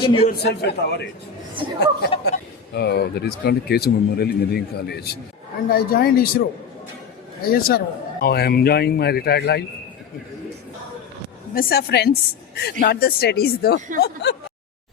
imagine yourself at our age. That is called Kesu Memorial Engineering College. And I joined ISRO, ISRO. Now I am enjoying my retired life. Miss our friends, not the studies though.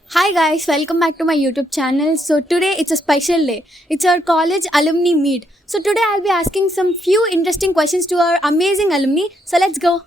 Hi guys, welcome back to my YouTube channel. So today it's a special day. It's our college alumni meet. So today I'll be asking some few interesting questions to our amazing alumni. So let's go.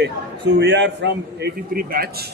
Okay, so we are from 83 batch.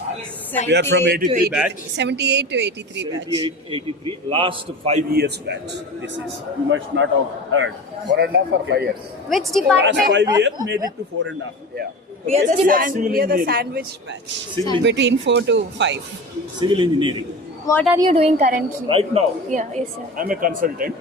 We are from 83 batch. 78 to 83 batch. 83. Last 5 years batch. This is, you must not have heard. 4.5 or 5 years. Which Last department? 5 years made it to 4.5. Yeah. We are the, Civil we are the engineering. sandwich batch. Civil Between 4 to 5. Civil engineering. What are you doing currently? Right now, Yeah, yes sir. I'm a consultant.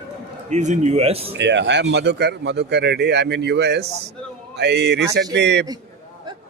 He's in US. Yeah, I am Madhukar Reddy. I'm in US. I recently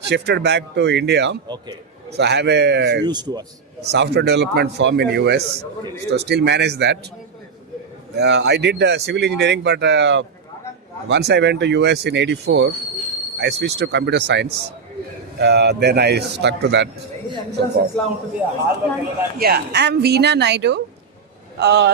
shifted back to India. Okay. So I have He's a used to us. software development firm in US. So still manage that. I did civil engineering, but once I went to US in 84, I switched to computer science. Then I stuck to that. Yeah, I'm Veena Naidu.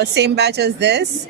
Same batch as this.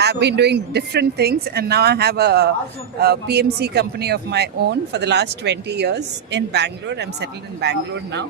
I've been doing different things, and now I have a PMC company of my own for the last 20 years in Bangalore. I'm settled in Bangalore now.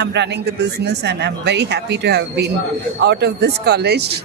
I'm running the business, and I'm very happy to have been out of this college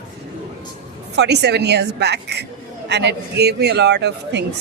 47 years back, and it gave me a lot of things.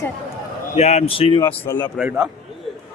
Sir. Yeah, I'm Srinivas Vallapragada.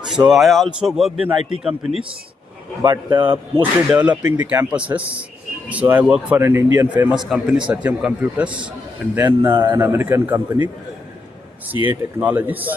So I also worked in IT companies, but mostly developing the campuses. So I work for an Indian famous company, Satyam Computers, and then an American company, CA Technologies.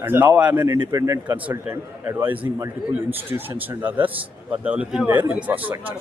And now I am an independent consultant advising multiple institutions and others for developing their infrastructure.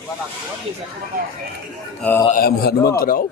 I am Hanumant Rao.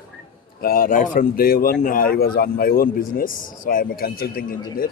Right from day one, I was on my own business. So I am a consulting engineer.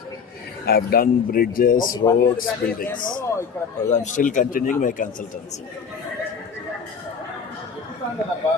I have done bridges, roads, buildings. So I'm still continuing my consultancy.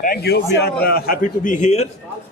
Thank you. We are happy to be here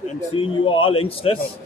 and seeing you all youngsters.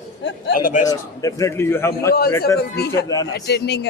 All the best. Definitely you have You much also better will be future than us. attending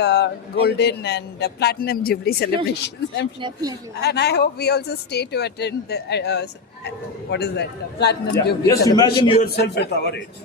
golden and platinum jubilee celebrations. And I hope we also stay to attend the what is that? Platinum Yeah. jubilee. Just imagine celebration. yourself at our age.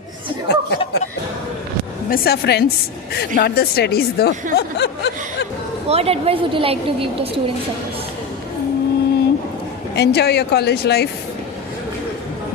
Miss our friends, not the studies though. What advice would you like to give to students of us? Enjoy your college life.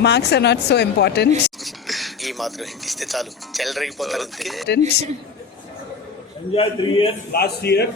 Marks are not so important. ఈ మాత్రం ఇస్తే చాలు చెల్లరగిపోతారు అంతే. Enjoy 3 years. Last year.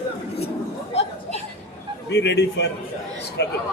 Be ready for struggle.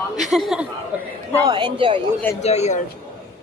No, enjoy. You'll enjoy your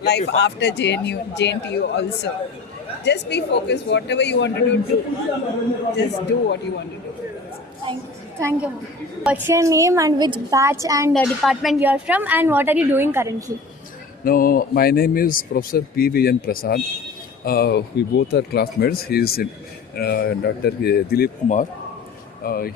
life after JNTU also. Just be focused. Whatever you want to do. Just do what you want to do. Thank you. What's your name and which batch and department you are from, and what are you doing currently? No, my name is Professor P.V.N. Prasad. We both are classmates. He is Dr. Dilip Kumar.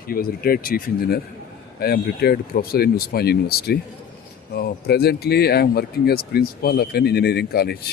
He was retired chief engineer. I am retired professor in Usman University. Presently, I am working as principal of an engineering college.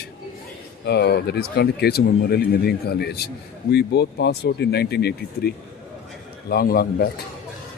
That is called Kesu Memorial Engineering College. We both passed out in 1983, long back.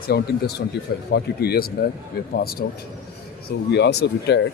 17 plus 25, 42 years back, we passed out. So we also retired.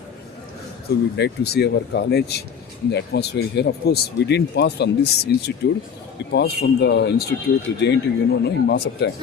So we'd like to see our college in the atmosphere here. Of course, we didn't pass from this institute. We passed from the institute to JNTU, in Masaptang.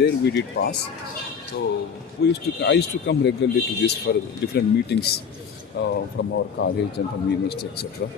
There we did pass. So I used to come regularly to this for different meetings from our college and from the university, etc.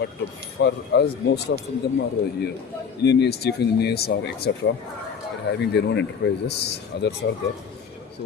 But for us, most of them are engineers, chief engineers, or etc. They're having their own enterprises. Others are there. So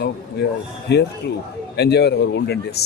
now we are here to enjoy our olden days.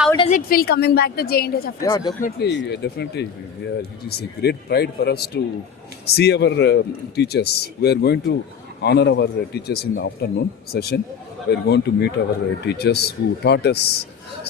How does it feel coming back to JNTU after? Yeah, definitely. Yeah, it is a great pride for us to see our teachers. We are going to honor our teachers in the afternoon session. We are going to meet our teachers who taught us.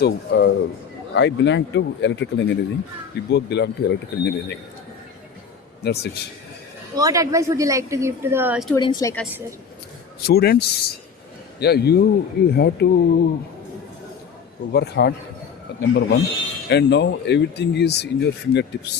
So I belong to electrical engineering. We both belong to electrical engineering. That's it. What advice would you like to give to the students like us, sir? Students, yeah, you have to work hard, number one. And now everything is in your fingertips.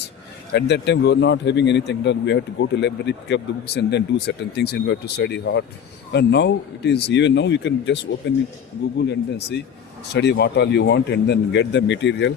At that time, we were not having anything done. We had to go to library, pick up the books, and then do certain things, and we had to study hard. And now it is even now you can just open Google and then see, study what all you want, and then get the material,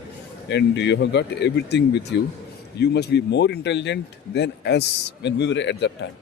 and you have got everything with you. You must be more intelligent than us when we were at that time.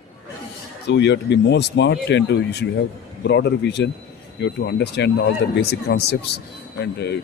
So you have to be more smart, and you should have broader vision. You have to understand all the basic concepts, and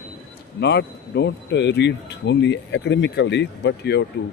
don't read only academically, but you have to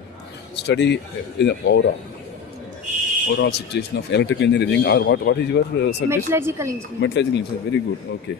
study in the overall situation of electrical engineering, or what is your subject? Metallurgical engineering. Metallurgical engineering. Very good. Okay,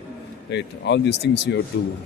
right. All these things you have to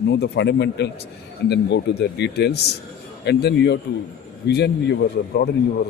know the fundamentals, and then go to the details, and then you have to broaden your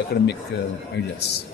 academic ideas.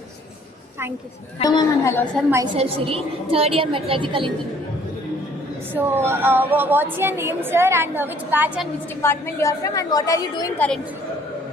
Thank you, sir. Hello, ma'am, and hello, sir. Myself, Siri, third year metallurgical engineering. So, what's your name, sir, and which batch and which department you are from, and what are you doing currently?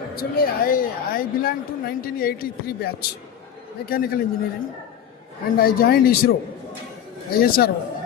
Actually, I belong to 1983 batch, mechanical engineering, and I joined ISRO,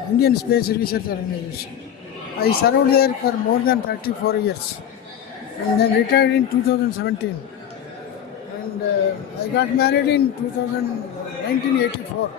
Indian Space Research Organization. I served there for more than 34 years, and then retired in 2017. And I got married in 1984.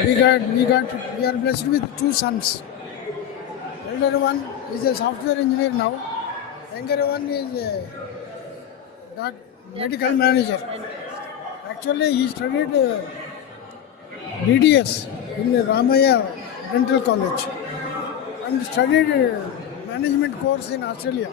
We are blessed with two sons. Elder one is a software engineer now. Younger one is a medical manager. Actually, he studied BDS in Ramaya Dental College and studied management course in Australia.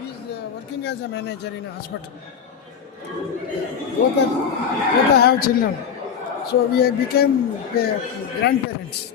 He is working as a manager in a hospital. Both have children. So we have become grandparents.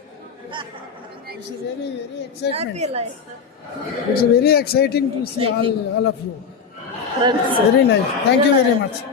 It's a very excitement. It's very exciting to see all of you. Very nice. Thank you very much. I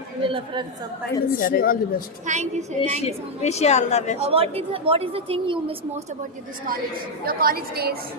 wish you all the best. Thank you, sir. Thank you so much. Wish you all the best. What is the thing you miss most about this college? Your college days?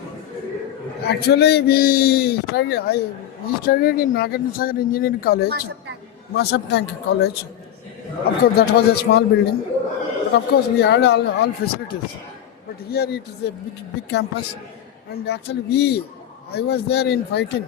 Actually, we studied in Nagarnagar Engineering College, Masab Tank College. Of course, that was a small building, but of course we had all facilities. But here it is a big campus, and actually I was there in fighting,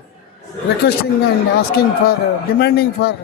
requesting and asking for, demanding for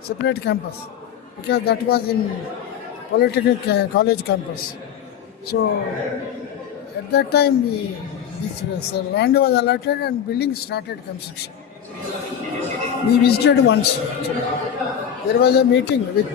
separate campus, because that was in Polytechnic College campus. So at that time this land was allotted and building started construction. We visited once. There was a meeting with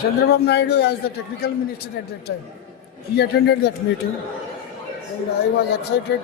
Chandrababu Naidu as the technical minister at that time. He attended that meeting, and I was excited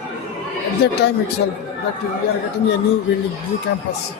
at that time itself that we are getting a new building, new campus.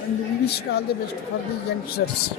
And we wish all the best for the youngsters.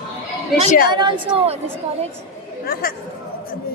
And you are also this college?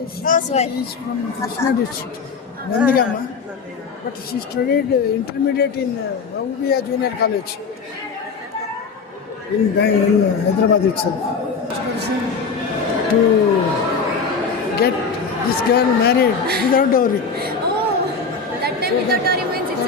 She is from Krishna district, Nandigama, but she studied intermediate in Mahubia Junior College in Hyderabad itself. To get this girl married without dowry. Oh, that time without dowry means it's a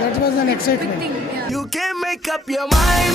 That was an big excitement. thing. Yeah. You can't make up your mind.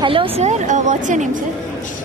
Hello, sir. What's your name, sir?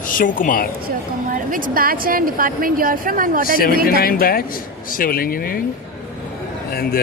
Shiv Kumar. Shiv Kumar. Which batch and department you are from, and what are you doing? 79 batch, civil engineering, and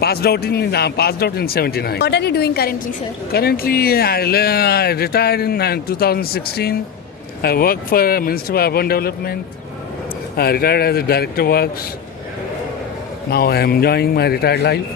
passed out in 79. What are you doing currently, sir? Currently, I retired in 2016. I work for Ministry of Urban Development. I retired as a director of works. Now I am enjoying my retired life.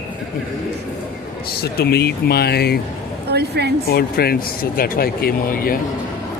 So to meet my Old friends. so that's why I came over here.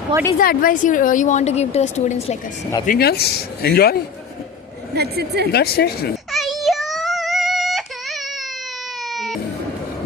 What is the advice you want to give to students like us, sir? Nothing else. Enjoy. That's it, sir. That's it.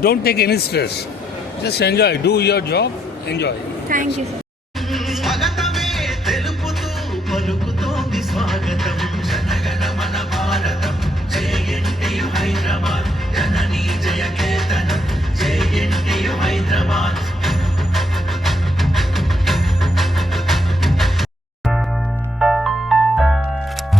Don't take any stress. Just enjoy. Do your job. Enjoy. Thank you, sir.